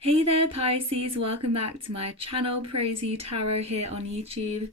Hey there Pisces, welcome back to my channel, Praise You Tarot here on YouTube.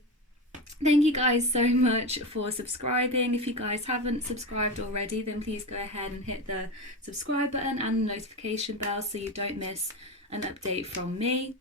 Thank you guys so much for subscribing. If you guys haven't subscribed already, then please go ahead and hit the subscribe button and the notification bell so you don't miss an update from me.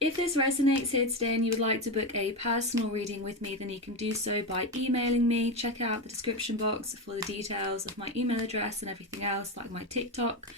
If this resonates here today and you would like to book a personal reading with me, then you can do so by emailing me. Check out the description box for the details of my email address and everything else, like my TikTok,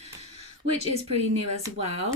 which is pretty new as well.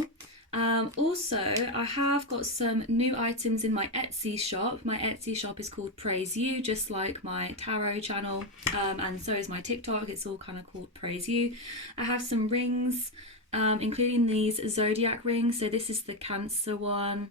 Also, I have got some new items in my Etsy shop. My Etsy shop is called Praise You, just like my tarot channel, and so is my TikTok. It's all kind of called Praise You. I have some rings, including these zodiac rings. So this is the Cancer one.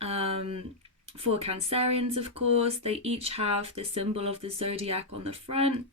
For Cancerians, of course, they each have the symbol of the zodiac on the front.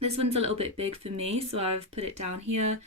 This one's a little bit big for me, so I've put it down here.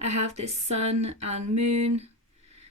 I have this sun and moon.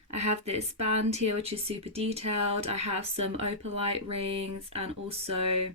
I have this band here, which is super detailed. I have some opalite rings and also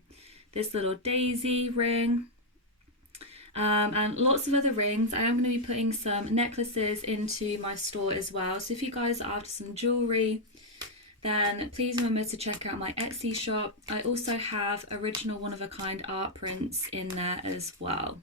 this little daisy ring. And lots of other rings. I am going to be putting some necklaces into my store as well. So if you guys are after some jewellery, then please remember to check out my Etsy shop. I also have original one-of-a-kind art prints in there as well.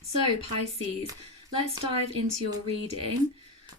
So Pisces, let's dive into your reading.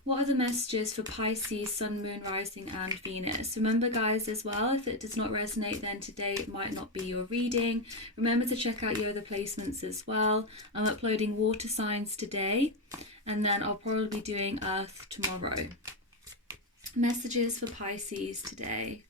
What are the messages for Pisces, Sun, Moon, Rising and Venus? Remember guys as well, if it does not resonate, then today it might not be your reading. Remember to check out your other placements as well. I'm uploading water signs today, and then I'll probably be doing Earth tomorrow. Messages for Pisces today.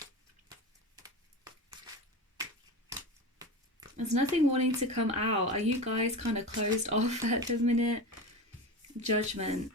There's nothing wanting to come out. Are you guys kind of closed off at the minute? Judgment.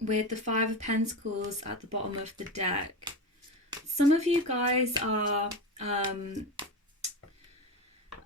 With the Five of Pentacles at the bottom of the deck. Some of you guys are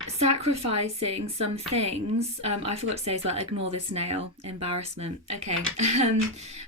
sacrificing some things. I forgot to say as well, ignore this nail. Embarrassment. Okay.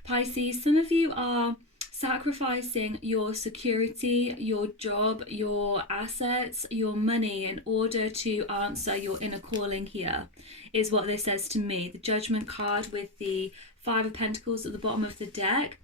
Pisces, some of you are sacrificing your security, your job, your assets, your money in order to answer your inner calling here, is what this says to me. The Judgment card with the Five of Pentacles at the bottom of the deck.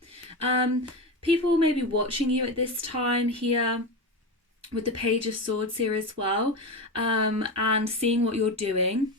People may be watching you at this time here with the Page of Swords here as well, and seeing what you're doing.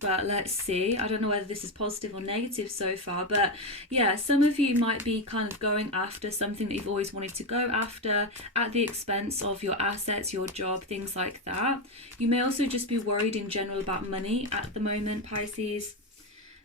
But let's see. I don't know whether this is positive or negative so far, but yeah, some of you might be kind of going after something that you've always wanted to go after at the expense of your assets, your job, things like that. You may also just be worried in general about money at the moment, Pisces.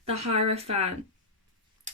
The Hierophant.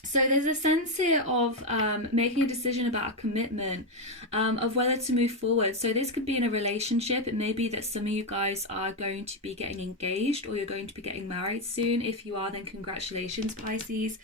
So there's a sense here of making a decision about a commitment, of whether to move forward. So this could be in a relationship. It may be that some of you guys are going to be getting engaged, or you're going to be getting married soon. If you are, then congratulations, Pisces.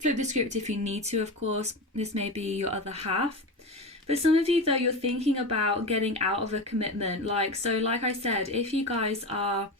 Flip the script if you need to, of course. This may be your other half. For some of you, though, you're thinking about getting out of a commitment. Like I said, if you guys are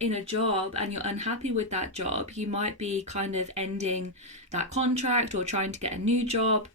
in a job and you're unhappy with that job, you might be kind of ending that contract or trying to get a new job.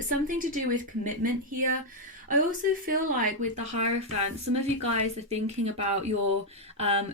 Something to do with commitment here. I also feel like with the Hierophant, some of you guys are thinking about your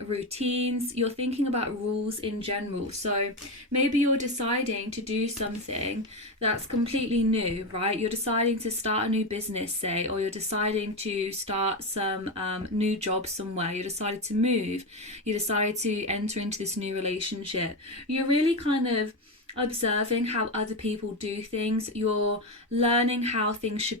routines. You're thinking about rules in general. So maybe you're deciding to do something that's completely new, right? You're deciding to start a new business, say, or you're deciding to start some new job somewhere. You decided to move. You decided to enter into this new relationship. You're really kind of observing how other people do things. You're learning how things should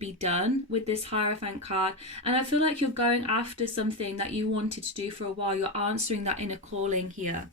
be done with this Hierophant card, and I feel like you're going after something that you wanted to do for a while. You're answering that inner calling here.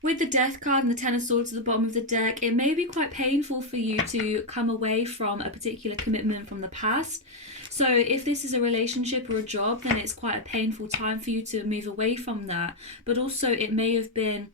With the Death card and the Ten of Swords at the bottom of the deck, it may be quite painful for you to come away from a particular commitment from the past. So if this is a relationship or a job, then it's quite a painful time for you to move away from that. But also it may have been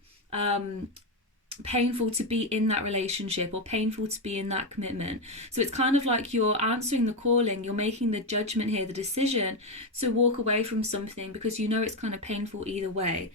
painful to be in that relationship or painful to be in that commitment. So it's kind of like you're answering the calling, you're making the judgment here, the decision to walk away from something because you know it's kind of painful either way.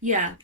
Yeah.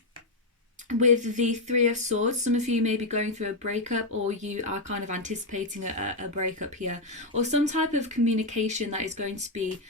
With the Three of Swords, some of you may be going through a breakup, or you are kind of anticipating a breakup here, or some type of communication that is going to be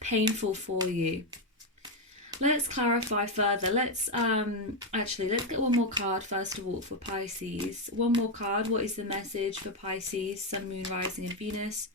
painful for you. let's clarify further. Let's actually, let's get one more card first of all for Pisces. One more card. What is the message for Pisces, Sun, Moon, Rising and Venus?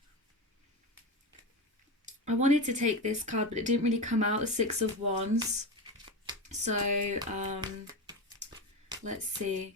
I wanted to take this card, but it didn't really come out, the Six of Wands. So let's see.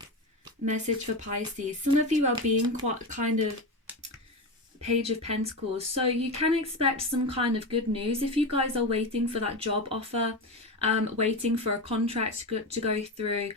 Message for Pisces. Some of you are being quite kind of Page of Pentacles, so you can expect some kind of good news if you guys are waiting for that job offer, waiting for a contract to go through,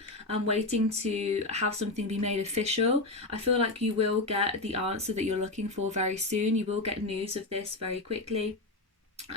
waiting to have something be made official. I feel like you will get the answer that you're looking for very soon. You will get news of this very quickly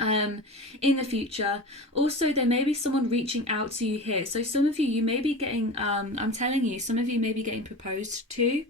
in the future. Also, there may be someone reaching out to you here, so some of you may be getting I'm telling you, some of you may be getting proposed to,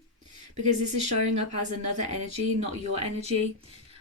because this is showing up as another energy, not your energy.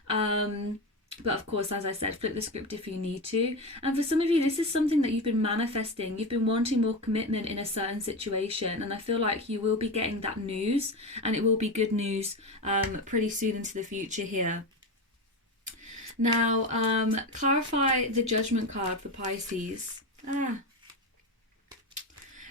But of course, as I said, flip the script if you need to. And for some of you, this is something that you've been manifesting. You've been wanting more commitment in a certain situation, and I feel like you will be getting that news, and it will be good news pretty soon into the future here. Now, clarify the Judgment card for Pisces.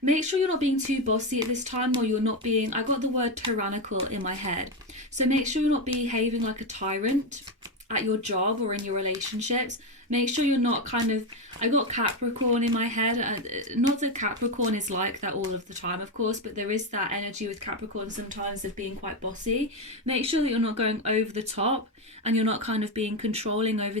Make sure you're not being too bossy at this time, or you're not being, I got the word tyrannical in my head. So make sure you're not behaving like a tyrant at your job or in your relationships. Make sure you're not kind of, I got Capricorn in my head. Not that Capricorn is like that all of the time, of course, but there is that energy with Capricorn sometimes of being quite bossy. Make sure that you're not going over the top, and you're not kind of being controlling over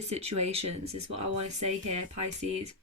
situations, is what I want to say here, Pisces.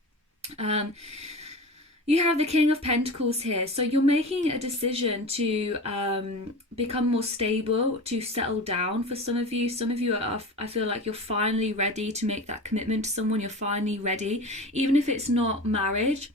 You have the King of Pentacles here, so you're making a decision to become more stable, to settle down. For some of you are, I feel like you're finally ready to make that commitment to someone. You're finally ready, even if it's not marriage,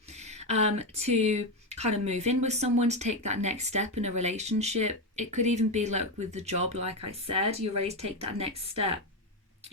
to kind of move in with someone, to take that next step in a relationship. It could even be like with the job, like I said, you're ready to take that next step.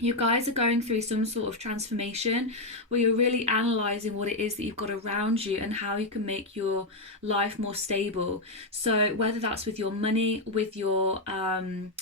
You guys are going through some sort of transformation where you're really analysing what it is that you've got around you and how you can make your life more stable. So whether that's with your money, with your kind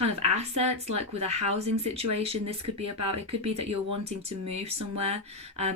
of assets, like with a housing situation, this could be about, it could be that you're wanting to move somewhere,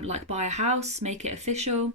like buy a house, make it official.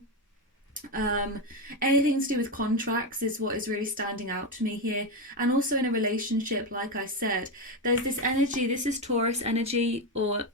Anything to do with contracts is what is really standing out to me here. And also in a relationship, like I said, there's this energy, this is Taurus energy, or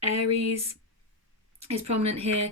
Aries is prominent here.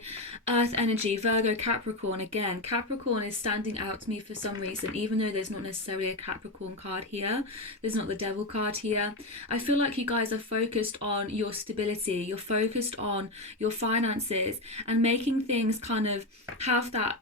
Earth energy, Virgo, Capricorn. Again, Capricorn is standing out to me for some reason, even though there's not necessarily a Capricorn card here. There's not the Devil card here. I feel like you guys are focused on your stability. You're focused on your finances and making things kind of have that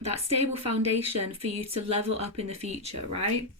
that stable foundation for you to level up in the future, right?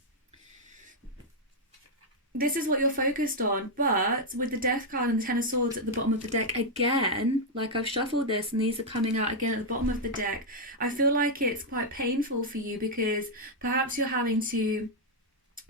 This is what you're focused on. But with the Death card and the Ten of Swords at the bottom of the deck, again, like I've shuffled this and these are coming out again at the bottom of the deck, I feel like it's quite painful for you, because perhaps you're having to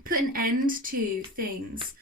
put an end to things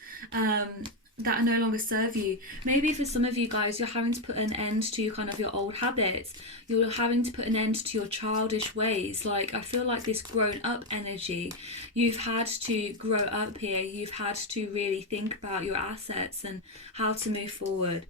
that no longer serve you. Maybe for some of you guys, you're having to put an end to kind of your old habits. You're having to put an end to your childish ways. Like, I feel like this grown up energy, you've had to grow up here. You've had to really think about your assets and how to move forward.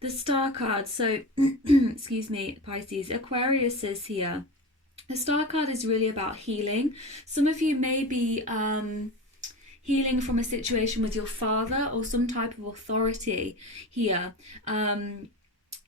The Star card, so excuse me, Pisces, Aquarius is here. The Star card is really about healing. Some of you may be healing from a situation with your father or some type of authority here,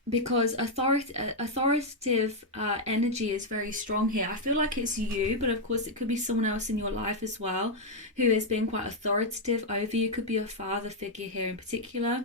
because authoritative energy is very strong here. I feel like it's you, but of course it could be someone else in your life as well who has been quite authoritative over you. Could be a father figure here in particular,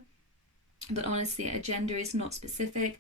but honestly, a gender is not specific.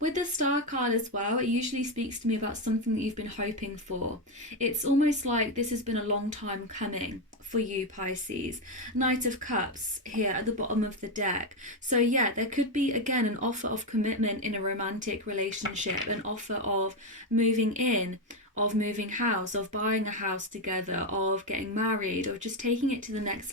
With the Star card as well, it usually speaks to me about something that you've been hoping for. It's almost like this has been a long time coming for you, Pisces. Knight of Cups here at the bottom of the deck. So yeah, there could be, again, an offer of commitment in a romantic relationship, an offer of moving in, of moving house, of buying a house together, of getting married, or just taking it to the next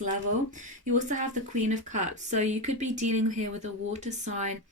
level. You also have the Queen of Cups, so you could be dealing here with a water sign,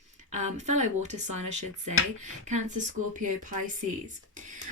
fellow water sign I should say, Cancer, Scorpio, Pisces.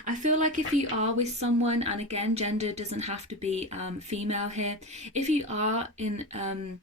I feel like if you are with someone, and again, gender doesn't have to be female here, if you are in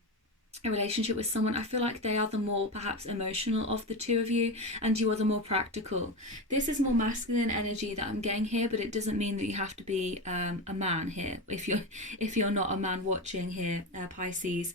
a relationship with someone, I feel like they are the more perhaps emotional of the two of you, and you are the more practical. This is more masculine energy that I'm getting here, but it doesn't mean that you have to be a man here if you're not a man watching here, Pisces.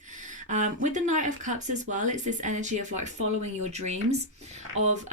With the Knight of Cups as well, it's this energy of like following your dreams, of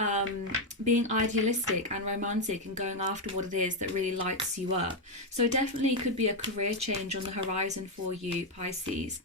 being idealistic and romantic and going after what it is that really lights you up. So definitely could be a career change on the horizon for you, Pisces.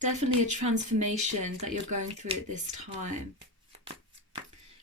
Definitely a transformation that you're going through at this time.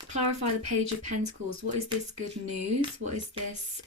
Clarify the Page of Pentacles. What is this good news? What is this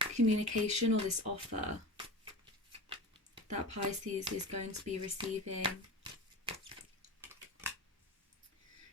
communication or this offer that Pisces is going to be receiving?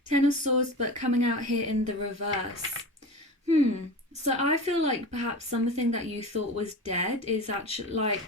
Ten of Swords, but coming out here in the reverse. So I feel like perhaps something that you thought was dead is actually like...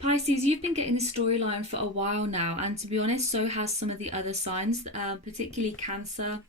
Pisces, you've been getting this storyline for a while now, and to be honest, so has some of the other signs, particularly Cancer.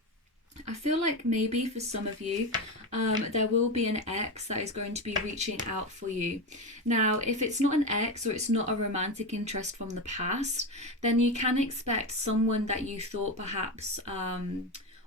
I feel like maybe for some of you, there will be an ex that is going to be reaching out for you. Now, if it's not an ex or it's not a romantic interest from the past, then you can expect someone that you thought perhaps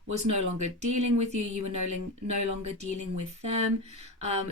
was no longer dealing with you, you were no longer dealing with them.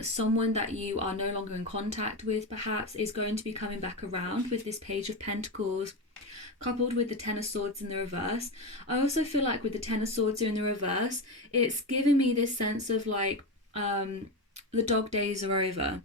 Someone that you are no longer in contact with perhaps is going to be coming back around with this Page of Pentacles coupled with the Ten of Swords in the reverse. I also feel like with the Ten of Swords in the reverse, it's giving me this sense of like the dog days are over.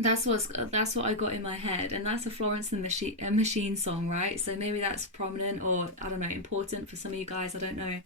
That's what I got in my head, and that's a Florence and the Machine song, right? So maybe that's prominent, or I don't know, important for some of you guys, I don't know.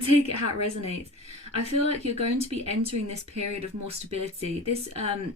Take it how it resonates. I feel like you're going to be entering this period of more stability. This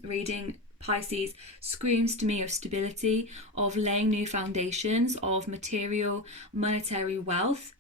reading, Pisces, screams to me of stability, of laying new foundations, of material, monetary wealth.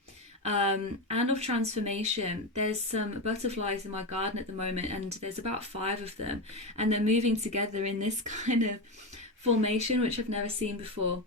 And of transformation. There's some butterflies in my garden at the moment, and there's about 5 of them, and they're moving together in this kind of formation which I've never seen before,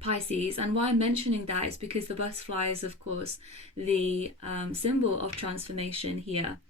Pisces. And why I'm mentioning that is because the butterfly is of course the symbol of transformation here.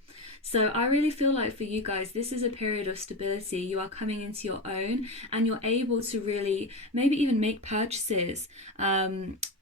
So I really feel like for you guys, this is a period of stability. You are coming into your own, and you're able to really maybe even make purchases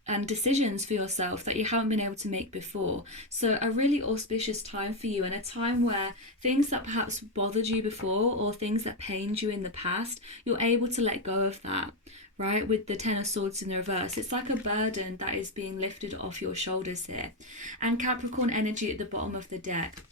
and decisions for yourself that you haven't been able to make before. So a really auspicious time for you, and a time where things that perhaps bothered you before or things that pained you in the past, you're able to let go of that, right? With the Ten of Swords in the reverse, it's like a burden that is being lifted off your shoulders here. And Capricorn energy at the bottom of the deck.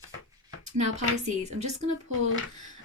Now Pisces, I'm just going to pull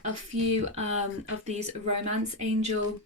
a few of these Romance Angel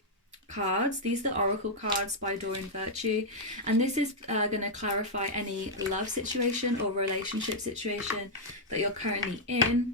cards. These are the Oracle cards by Doreen Virtue, and this is going to clarify any love situation or relationship situation that you're currently in.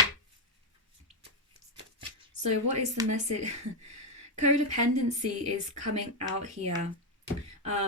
So what is the message? Codependency is coming out here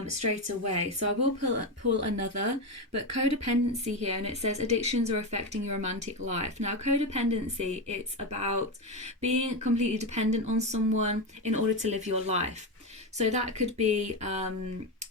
straight away. So I will pull another, but codependency here, and it says addictions are affecting your romantic life. Now codependency, it's about being completely dependent on someone in order to live your life. So that could be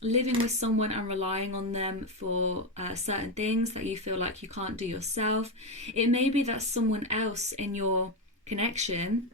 living with someone and relying on them for certain things that you feel like you can't do yourself. It may be that someone else in your connection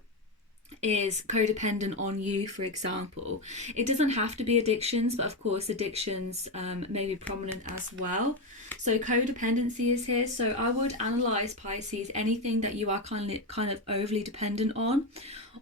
is codependent on you, for example. It doesn't have to be addictions, but of course addictions may be prominent as well. So codependency is here. So I would analyze, Pisces, anything that you are kind of overly dependent on,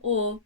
or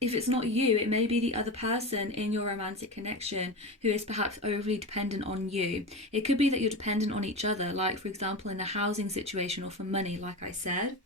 if it's not you, it may be the other person in your romantic connection who is perhaps overly dependent on you. It could be that you're dependent on each other, like for example in a housing situation, or for money, like I said.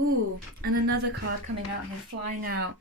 Ooh, and another card coming out here, flying out.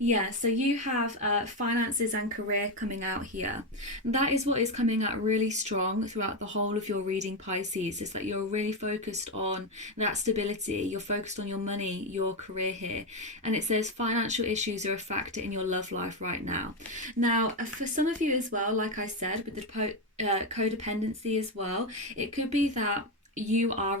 Yeah, so you have finances and career coming out here. That is what is coming out really strong throughout the whole of your reading, Pisces, is that you're really focused on that stability. You're focused on your money, your career here. And it says financial issues are a factor in your love life right now. Now, for some of you as well, like I said, with the codependency as well, it could be that you are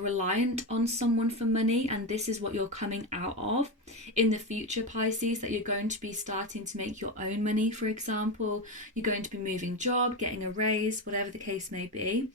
reliant on someone for money, and this is what you're coming out of in the future, Pisces, that you're going to be starting to make your own money, for example. You're going to be moving job, getting a raise, whatever the case may be.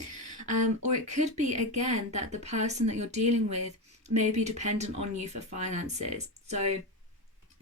Or it could be, again, that the person that you're dealing with may be dependent on you for finances. So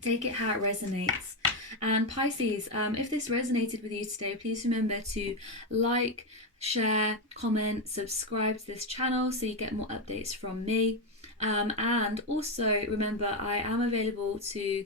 Take it how it resonates. And Pisces, if this resonated with you today, please remember to like, share, comment, subscribe to this channel so you get more updates from me. And also remember, I am available to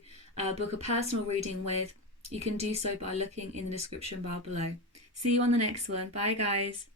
book a personal reading with. You can do so by looking in the description bar below. See you on the next one. Bye guys.